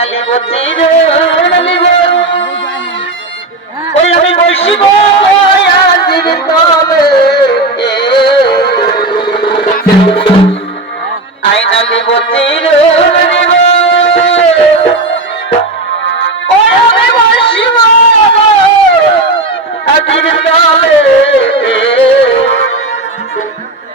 নালিব চিরনিব ওই আমি বসিব আজির তবে আই নালিব চিরনিব ওই আমি বসিব আজির তবে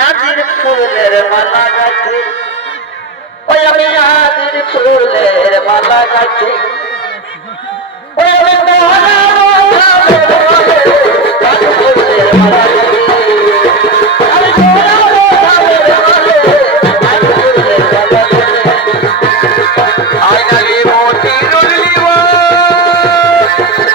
আজির ফুলের মালা গাছে ওই আমি আজির ফুলের মালা গাছে ওই আমি ফুলের মালা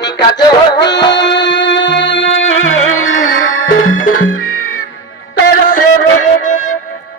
निकाज होती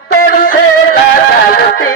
तरसे लगाती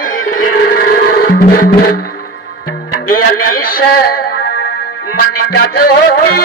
ये अनीशा निकाज होती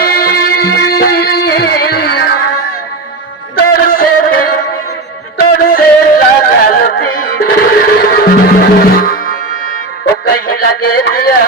तरसे लगाती वो कहीं लगे दिया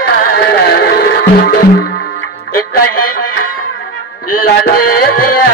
লাগে দিয়া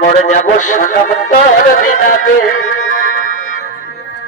মরে যাব সনম তোর বিনাতে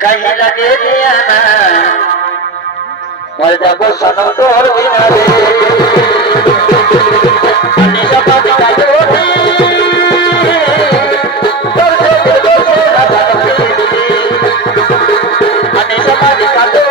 কাহি লাগে দিয়া মরে যাব সনম তোর বিনাতে আমি সমাধি কাজে আমি সমাধি কাজে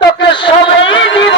তোকে সবাই দিব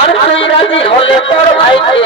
আর তুই রাজি হলে তোর ভাইকে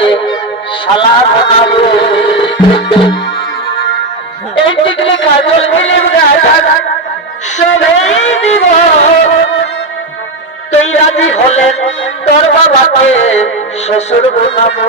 শালা বানাবো সবেই দিব তুই রাজি হলে তোর বাবাকে শ্বশুর বানাবো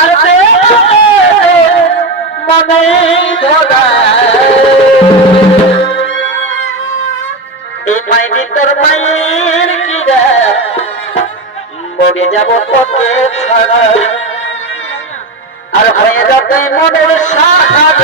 আর মনে ধরা এই মাইনি তোর মায়ের কি রে মরে যাব তোকে ছাড়া আর হয়ে যাতে মনের সাহায্য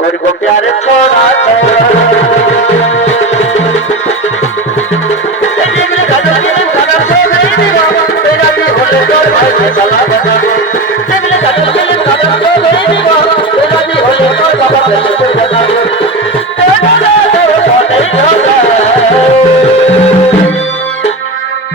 করব প্যারে ছোড়া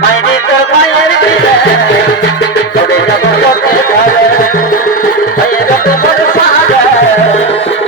মাইনে তো মায়ের দিলে করে যাব তোকে ছাড়া হয়ে যাতে মনের সাহায্য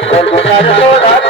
করব প্যারে ছোড়া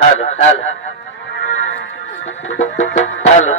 Hello, hello, hello.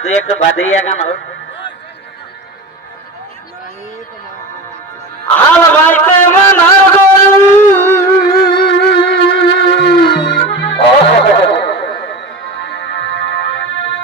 তুই একটু বাদিয়া গান হোক আর ভাইতে মানাও গো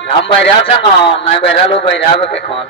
নাম বাইরে আছে না নাই বাইরালো বাইরে হবে এখন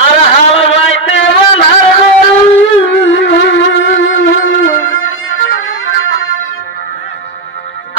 আর হাল ভাইতে মানাও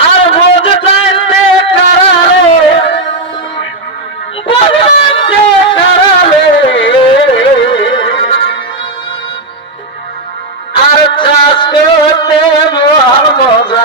আর বোঝ চাইতে কারালে বলতে কারালে আর চাষ করতে মহান মজা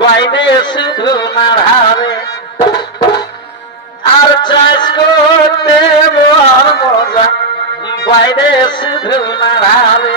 বাইরে শুধু নাড়াবে আর চাষ করতে মহান মজা বাইরে শুধু নাড়াবে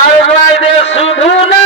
আর বাইরে শুধু না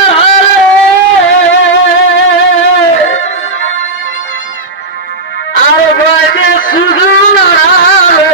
আর বাইরে শুধু নাড়াবে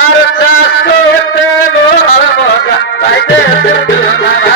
আর চাষ করতে মজা বাইরে শুধু